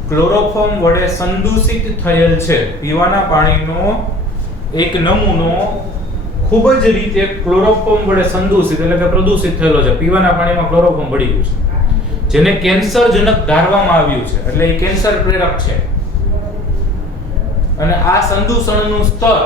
ક્લોરોફોર્મ વડે સંદૂષિત થયેલ છે. પીવાના પાણીનો એક નમૂનો ખૂબ જ રીતે ક્લોરોફોર્મ વડે સંદૂષિત એટલે કે પ્રદૂષિત થયેલો છે. પીવાના પાણીમાં ક્લોરોફોર્મ ભળી ગયું છે, જેને કેન્સરજનક ધારવામાં આવ્યું છે, એટલે એ કેન્સર પ્રેરક છે. અને આ સંદૂષણનું સ્તર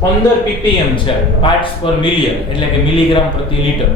15 ppm છે, પાર્ટ્સ પર મિલિયન, એટલે કે મિલીગ્રામ પ્રતિ લીટર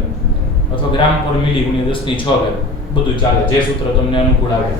અથવા ગ્રામ પર મિલી ગુણ્યા 10⁶ બધું ચાલે, જે સૂત્ર તમને અનુકૂળ આવે.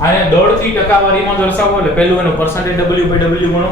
આને દળથી ટકાવારીમાં દર્શાવો એટલે પહેલું એનો પર્સન્ટેજ W/W ગણો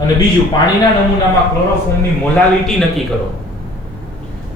અને બીજું પાણીના નમૂનામાં ક્લોરોફોર્મની મોલાલિટી નક્કી કરો.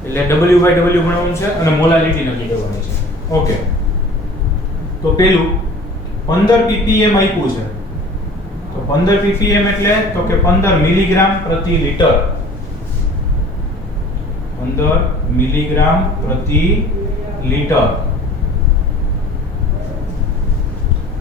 એટલે W/W ગણવાનું છે અને મોલાલિટી નક્કી કરવાની છે. ઓકે, તો પહેલું 15 ppm આપ્યું છે. તો 15 ppm એટલે તો કે 15 મિલીગ્રામ પ્રતિ લીટર. 15 મિલીગ્રામ પ્રતિ લીટર,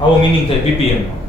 આવો મીનિંગ થાય ppm માં.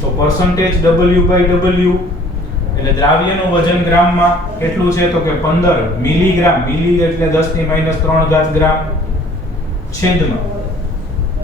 તો પર્સન્ટેજ W/W એટલે દ્રાવ્યનું વજન ગ્રામમાં કેટલું છે તો કે 15 મિલીગ્રામ, મિલી એટલે 10⁻³ ગ્રામ છેદમાં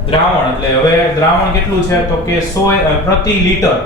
દ્રાવણ, એટલે હવે દ્રાવણ કેટલું છે તો કે 100 પ્રતિ લીટર.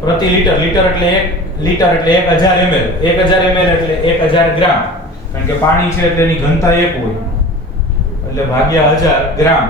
પ્રતિ લીટર, લીટર એટલે 1 લીટર એટલે 1000 ml, 1000 ml એટલે 1000 ગ્રામ, કારણ કે પાણી છે એટલે એની ઘનતા 1 હોય એટલે ભાગ્યા 1000 ગ્રામ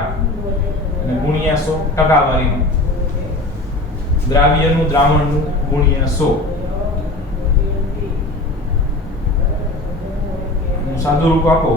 અને ગુણ્યા 100 ટકાવારીનું. દ્રાવ્યનું દ્રાવણનું ગુણ્યા 100. હું સાદું રૂપ આપો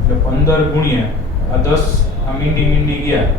એટલે 15 ગુણ્યા આ 10, આ મીંડી ગયા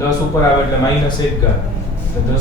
10 ઉપર આવે એટલે -1 ઘાત, એટલે 10⁻⁴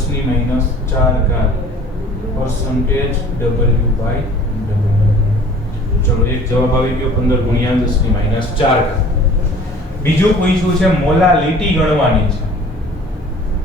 પર્સન્ટેજ W/W. ચલો, એક જવાબ આવી ગયો 15 ગુણ્યા 10⁻⁴. બીજું પૂછ્યું છે મોલાલિટી ગણવાની છે.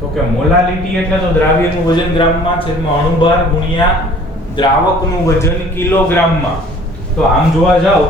તો કે મોલાલિટી એટલે તો દ્રાવ્યનું વજન ગ્રામમાં છેદમાં અણુભાર ગુણ્યા દ્રાવકનું વજન કિલોગ્રામમાં. તો આમ જોવા જાવ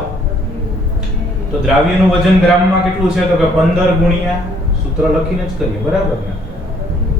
તો દ્રાવ્યનું વજન ગ્રામમાં કેટલું છે તો કે 15 ગુણ્યા સૂત્ર લખીને જ કરીએ, બરાબર ને?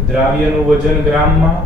દ્રાવ્યનું વજન ગ્રામમાં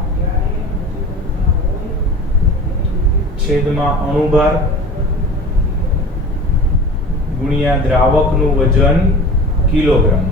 છેદમાં અણુભાર ગુણ્યા દ્રાવકનું વજન કિલોગ્રામ.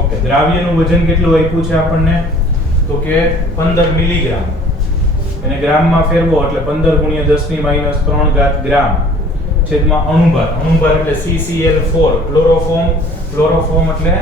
ઓકે, દ્રાવ્યનું વજન કેટલું આપ્યું છે આપણને તો કે 15 મિલીગ્રામ. એને ગ્રામમાં ફેરવો એટલે 15 ગુણ્યા 10⁻³ ગ્રામ છેદમાં અણુભાર. અણુભાર એટલે CCl4, ક્લોરોફોર્મ. ક્લોરોફોર્મ એટલે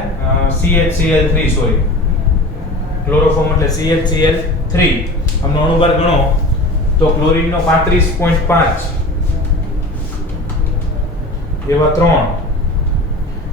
CHCl3, સોરી, ક્લોરોફોર્મ એટલે CHCl3. આમનો અણુભાર ગણો તો ક્લોરીનનો 35.5 એવા 3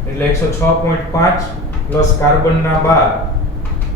એટલે 106.5 પ્લસ કાર્બનના 12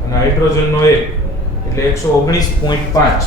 અને હાઇડ્રોજનનો 1 એટલે 119.5.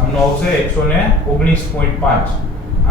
આમનો આવશે 119.5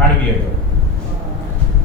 આણ્વીય દળ.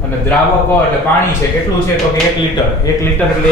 અને દ્રાવક એટલે પાણી છે કેટલું છે તો કે 1 લીટર. 1 લીટર એટલે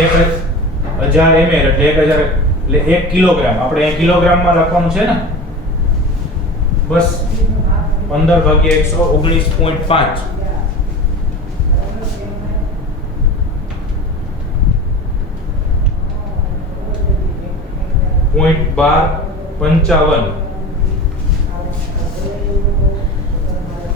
1000 ml એટલે 1000 એટલે 1 કિલોગ્રામ. આપણે અહીં કિલોગ્રામમાં લખવાનું છે ને, બસ 15/119.5. .1255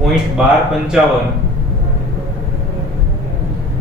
.1255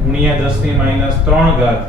ગુણ્યા 10⁻³ ઘાત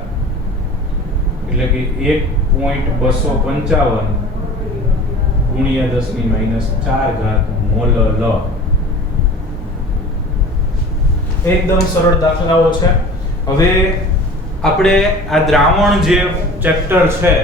એટલે કે 1.255 ગુણ્યા 10⁻⁴ ઘાત મોલ. એકદમ સરળ દાખલાઓ છે. હવે આપણે આ દ્રાવણ જે ચેપ્ટર છે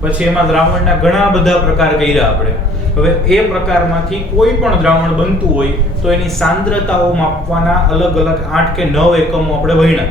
પછી એમાં દ્રાવણના ઘણા બધા પ્રકાર કર્યા આપણે. હવે એ પ્રકારમાંથી કોઈ પણ દ્રાવણ બનતું હોય તો એની સાંદ્રતાઓ માપવાના અલગ અલગ 8 કે 9 એકમો આપણે ભણ્યા,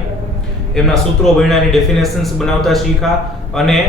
એમના સૂત્રો ભણ્યા, એની ડેફિનેશન્સ બનાવતા શીખ્યા, અને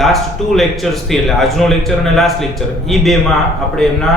લાસ્ટ 2 લેક્ચર્સ થી, એટલે આજનો લેક્ચર અને લાસ્ટ લેક્ચર, ઈ બેમાં આપણે એમના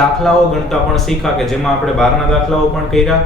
દાખલાઓ ગણતા પણ શીખ્યા, કે જેમાં આપણે 12 ના દાખલાઓ પણ કર્યા,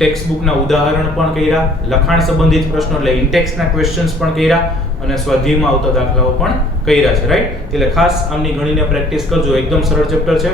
ટેક્સ્ટ બુકના ઉદાહરણ પણ કર્યા, લખાણ સંબંધિત પ્રશ્નો એટલે ઇન્ટેક્સના ક્વેશ્ચન્સ પણ કર્યા, અને સ્વાધ્યાયમાં આવતા દાખલાઓ પણ કર્યા છે, રાઈટ? એટલે ખાસ આમની ગણીને પ્રેક્ટિસ કરજો, એકદમ સરળ ચેપ્ટર છે.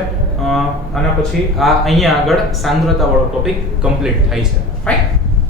આના પછી આ અહીંયા આગળ સાંદ્રતા વાળો ટોપિક કમ્પ્લીટ થાય છે, ફાઇન,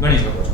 ગણી શકો છો.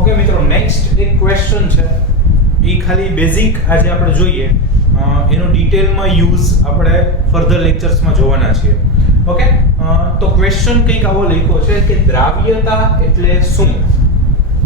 ઓકે મિત્રો, નેક્સ્ટ એક ક્વેશ્ચન છે, એ ખાલી બેઝિક આજે આપણે જોઈએ, એનો ડિટેલમાં યુઝ આપણે ફર્ધર લેક્ચર્સમાં જોવાના છીએ. ઓકે, તો ક્વેશ્ચન કંઈક આવો લખ્યો છે કે દ્રાવ્યતા એટલે શું?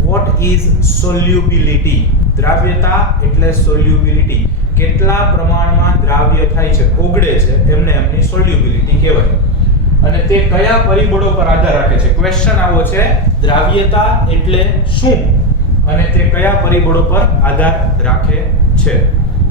What is solubility? દ્રાવ્યતા એટલે સોલ્યુબિલિટી, કેટલા પ્રમાણમાં દ્રાવ્ય થાય છે, ઓગળે છે, એમને એમની સોલ્યુબિલિટી કહેવાય. અને તે કયા પરિબળો પર આધાર રાખે છે? ક્વેશ્ચન આવો છે, દ્રાવ્યતા એટલે શું અને તે કયા પરિબળો પર આધાર રાખે છે?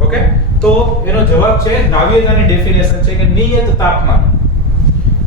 ઓકે, તો એનો જવાબ છે, દ્રાવ્યતાની ડેફિનેશન છે કે નિયત તાપમાન.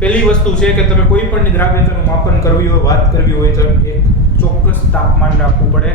પહેલી વસ્તુ છે કે તમે કોઈ પણ દ્રાવ્યતાનું માપન કરવી હોય, વાત કરવી હોય, તો એક ચોક્કસ તાપમાન રાખવું પડે,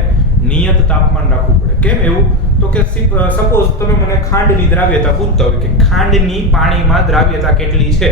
નિયત તાપમાન રાખવું પડે. કેમ એવું? તો કે સપોઝ તમે મને ખાંડની દ્રાવ્યતા પૂછતા હોય કે ખાંડની પાણીમાં દ્રાવ્યતા કેટલી છે.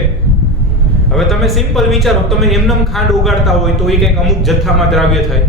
હવે તમે સિમ્પલ વિચારો, તમે એમનેમ ખાંડ ઉગાડતા હોય તો એ કંઈક અમુક જથ્થામાં દ્રાવ્ય થાય,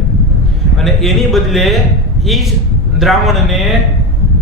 અને એની બદલે ઈ જ દ્રાવણને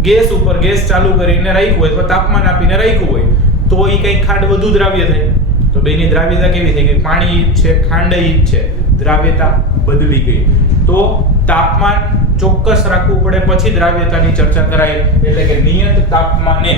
ગેસ ઉપર ગેસ ચાલુ કરીને રાખ્યું હોય અથવા તાપમાન આપીને રાખ્યું હોય તો એ કંઈક ખાંડ વધુ દ્રાવ્ય થાય. તો બેની દ્રાવ્યતા કેવી થઈ ગઈ? પાણી ઈ જ છે, ખાંડ ઈ જ છે, દ્રાવ્યતા બદલી ગઈ. તો તાપમાન ચોક્કસ રાખવું પડે, પછી દ્રાવ્યતાની ચર્ચા કરાય. એટલે કે નિયત તાપમાને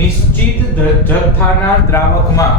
નિશ્ચિત જથ્થાના દ્રાવકમાં,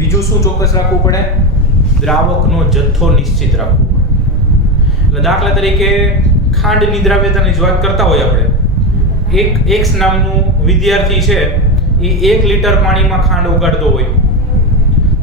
બીજું શું ચોક્કસ રાખવું પડે? દ્રાવકનો જથ્થો નિશ્ચિત રાખવો પડે. એટલે દાખલા તરીકે ખાંડની દ્રાવ્યતાની જ વાત કરતા હોય આપણે, એક એક્સ નામનું વિદ્યાર્થી છે, એ 1 લીટર પાણીમાં ખાંડ ઉગાડતો હોય,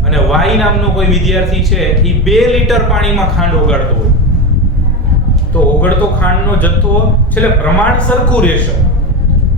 અને વાય નામનો કોઈ વિદ્યાર્થી છે, એ 2 લીટર પાણીમાં ખાંડ ઉગાડતો હોય, તો ઓગળતો ખાંડનો જથ્થો છેલ્લે પ્રમાણ સરખું રહેશે,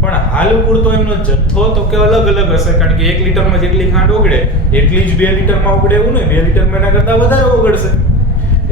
પણ હાલ પૂરતો એમનો જથ્થો તો કે અલગ અલગ હશે, કારણ કે 1 લીટરમાં જેટલી ખાંડ ઓગળે એટલી જ 2 લીટરમાં ઓગળે એવું નહીં, 2 લીટરમાં એના કરતા વધારે ઓગળશે.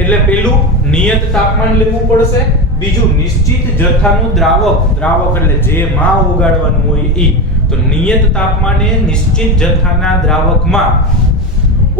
એટલે પેલું નિયત તાપમાન લેવું પડશે, બીજું નિશ્ચિત જથ્થાનું દ્રાવક, દ્રાવક એટલે જેમાં ઓગાળવાનું હોય ઈ. તો નિયત તાપમાને નિશ્ચિત જથ્થાના દ્રાવકમાં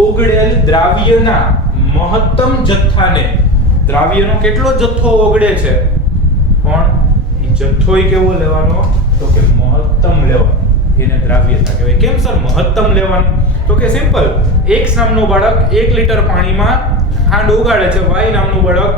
ઓગળેલ દ્રાવ્યના મહત્તમ જથ્થાને, દ્રાવ્યનો કેટલો જથ્થો ઓગળે છે, પણ ઈ જથ્થો કેવો લેવાનો? તો કે મહત્તમ લેવાનો, એને દ્રાવ્યતા કહેવાય. કેમ સર મહત્તમ લેવાનું? તો કે સિમ્પલ, એક્સ નામનો બાળક 1 લીટર પાણીમાં ખાંડ ઉગાડે છે, વાય નામનું બાળક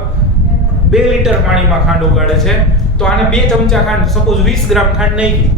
2 લીટર પાણીમાં ખાંડ ઉગાડે છે, તો આને 2 ચમચા ખાંડ, સપોઝ 20 ગ્રામ ખાંડ નાખી,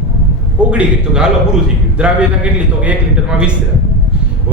ઓગળી ગઈ, તો કે હાલો પૂરું થઈ ગયું. દ્રાવ્યતા કેટલી? તો કે 1 લીટરમાં 20 ગ્રામ.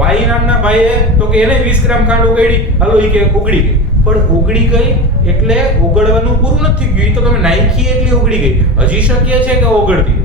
વાય નામના ભાઈએ તો કે એને 20 ગ્રામ ખાંડ ઉગાડી, હાલો ઈ કે ઓગળી ગઈ. પણ ઓગળી ગઈ એટલે ઓગળવાનું પૂરું નથી ગયું, તો તમે નાખી એટલી ઓગળી ગઈ, હજી શક્ય છે કે ઓગળતી?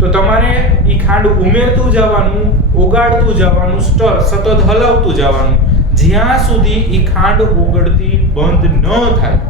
તો તમારે ઈ ખાંડ ઉમેરતું જવાનું, ઓગાળતું જવાનું, સતત હલાવતું જવાનું, જ્યાં સુધી ઈ ખાંડ ઓગળતી બંધ ન થાય.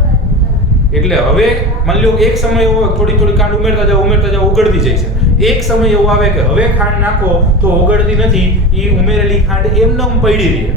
એટલે હવે માની લો એક સમય એવો થોડી થોડી ખાંડ ઉમેરતા જાવ ઓગળતી જાય છે. એક સમય એવો આવે કે હવે ખાંડ નાખો તો ઓગળતી નથી, ઈ ઉમેરેલી ખાંડ એમનેમ પડી રહે.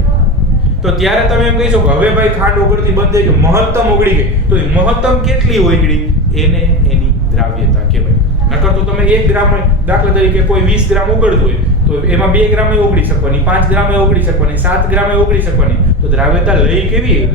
તો ત્યારે તમે એમ કહીશો કે હવે ભાઈ ખાંડ ઓગળતી બંધ થઈ ગઈ, મહત્તમ ઓગળી ગઈ. તો એ મહત્તમ કેટલી ઓગળી, એને એની દ્રાવ્યતા કહેવાય. નકર તો તમે 1 ગ્રામ, દાખલા તરીકે કોઈ 20 ગ્રામ ઓગળતું હોય તો એમાં 2 ગ્રામે ઓગળી શકવાની, 5 ગ્રામે ઓગળી શકવાની, 7 ગ્રામે ઓગળી શકવાની. તો દ્રાવ્યતા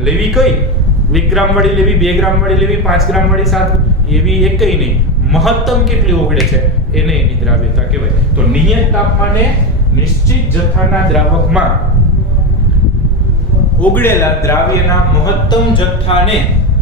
લેવી કઈ? 1 ગ્રામ વાળી લેવી, 2 ગ્રામ વાળી લેવી, 5 ગ્રામ વાળી, 7 એવી એકઈ નહીં, મહત્તમ કેટલી ઓગળે છે એને એની દ્રાવ્યતા કહેવાય. તો નિયત તાપમાને નિશ્ચિત જથ્થાના દ્રાવકમાં ઓગળેલા દ્રાવ્યના મહત્તમ જથ્થાને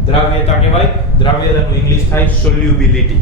દ્રાવ્યતા કહેવાય. દ્રાવ્યતાનું ઇંગ્લિશ થાય સોલ્યુબિલિટી.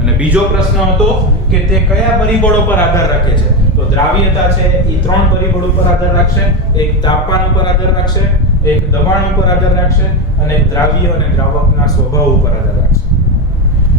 અને બીજો પ્રશ્ન હતો કે તે કયા પરિબળો પર આધાર રાખે છે? તો દ્રાવ્યતા છે એ 3 પરિબળો પર આધાર રાખશે. એક તાપમાન ઉપર આધાર રાખશે, એક દબાણ ઉપર આધાર રાખશે, અને એક દ્રાવ્ય અને દ્રાવકના સ્વભાવ ઉપર આધાર રાખશે.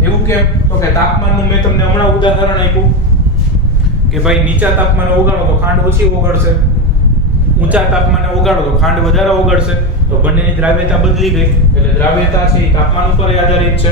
એવું કેમ? તો કે તાપમાનનું મેં તમને હમણાં ઉદાહરણ આપ્યું કે ભાઈ નીચા તાપમાને ઓગાળો તો ખાંડ ઓછી ઓગળશે, ઊંચા તાપમાને ઓગાળો તો ખાંડ વધારે ઓગળશે, તો બંનેની દ્રાવ્યતા બદલી ગઈ. એટલે દ્રાવ્યતા છે એ તાપમાન ઉપર આધારિત છે.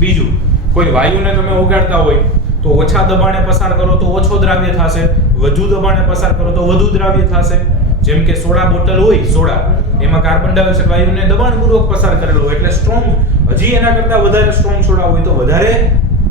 બીજું, કોઈ વાયુને તમે ઓગાળતા હોય તો ઓછા દબાણે પસાર કરો તો ઓછો દ્રાવ્ય થશે, વધુ દબાણે પસાર કરો તો વધુ દ્રાવ્ય થશે. જેમ કે સોડા બોટલ હોય, સોડા, એમાં કાર્બન ડાયોક્સાઇડ વાયુને દબાણપૂર્વક પસાર કરેલો હોય એટલે સ્ટ્રોંગ, હજી એના કરતાં વધારે સ્ટ્રોંગ સોડા હોય તો વધારે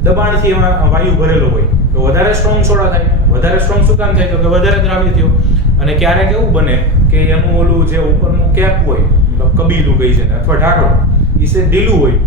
દબાણથી એમાં વાયુ ભરેલો હોય તો વધારે સ્ટ્રોંગ સોડા થાય. વધારે સ્ટ્રોંગ શું કામ થાય? તો કે વધારે દ્રાવ્ય થયો. અને ક્યારેક એવું બને કે એનું ઓલું જે ઉપરનું કેપ હોય, કબીલું કહી છે અથવા ઢાંકણું, એ છે ઢીલું હોય,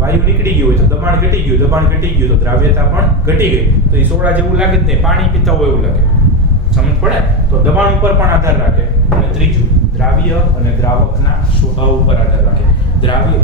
વાયુ નીકળી ગયું હોય તો દબાણ ઘટી ગયું તો દ્રાવ્યતા પણ ઘટી ગઈ, તો એ સોડા જેવું લાગે જ નહીં, પાણી પીતા હોય એવું લાગે. સમજ પડે? તો દબાણ ઉપર પણ આધાર રાખે. અને ત્રીજું, દ્રાવ્ય અને દ્રાવકના સ્વભાવ ઉપર આધાર રાખે. દ્રાવ્ય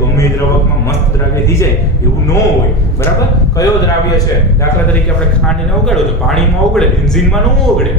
ગમે એ દ્રાવકમાં મસ્ત દ્રાવ્ય થઈ જાય એવું ન હોય, બરાબર? કયો દ્રાવ્ય છે? દાખલા તરીકે આપણે ખાંડને ઓગાળો તો પાણીમાં ઓગળે, બેન્ઝીનમાં ન ઓગળે.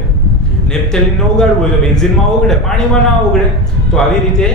નેપ્થેલિનને ઓગાળવું હોય તો બેન્ઝીનમાં ઓગળે, પાણીમાં ના ઓગળે. તો આવી રીતે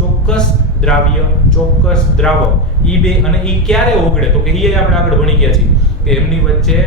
ચોક્કસ દ્રાવ્ય, ચોક્કસ દ્રાવક, ઈ બે, અને ઈ ક્યારે ઓગળે તો કે ઈ આપણે આગળ ભણી ગયા છીએ કે એમની વચ્ચે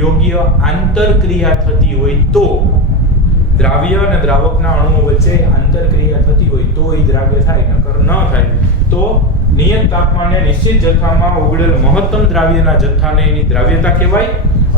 યોગ્ય આંતરક્રિયા થતી હોય તો, દ્રાવ્ય અને દ્રાવકના અણુઓ વચ્ચે આંતરક્રિયા થતી હોય તો એ દ્રાવ્ય થાય, નકર ન થાય તો નિયત તાપમાને નિશ્ચિત જથ્થામાં ઓગળેલ મહત્તમ દ્રાવ્યના જથ્થાને એની દ્રાવ્યતા કહેવાય.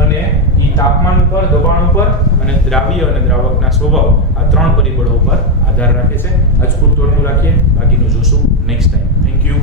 અને ઈ તાપમાન ઉપર, દબાણ ઉપર અને દ્રાવ્ય અને દ્રાવકના સ્વભાવ, આ ત્રણ પરિબળો ઉપર આધાર રાખે છે. આજ પૂરતું રાખીએ, બાકીનું જોશું નેક્સ્ટ ટાઈમ. Thank you.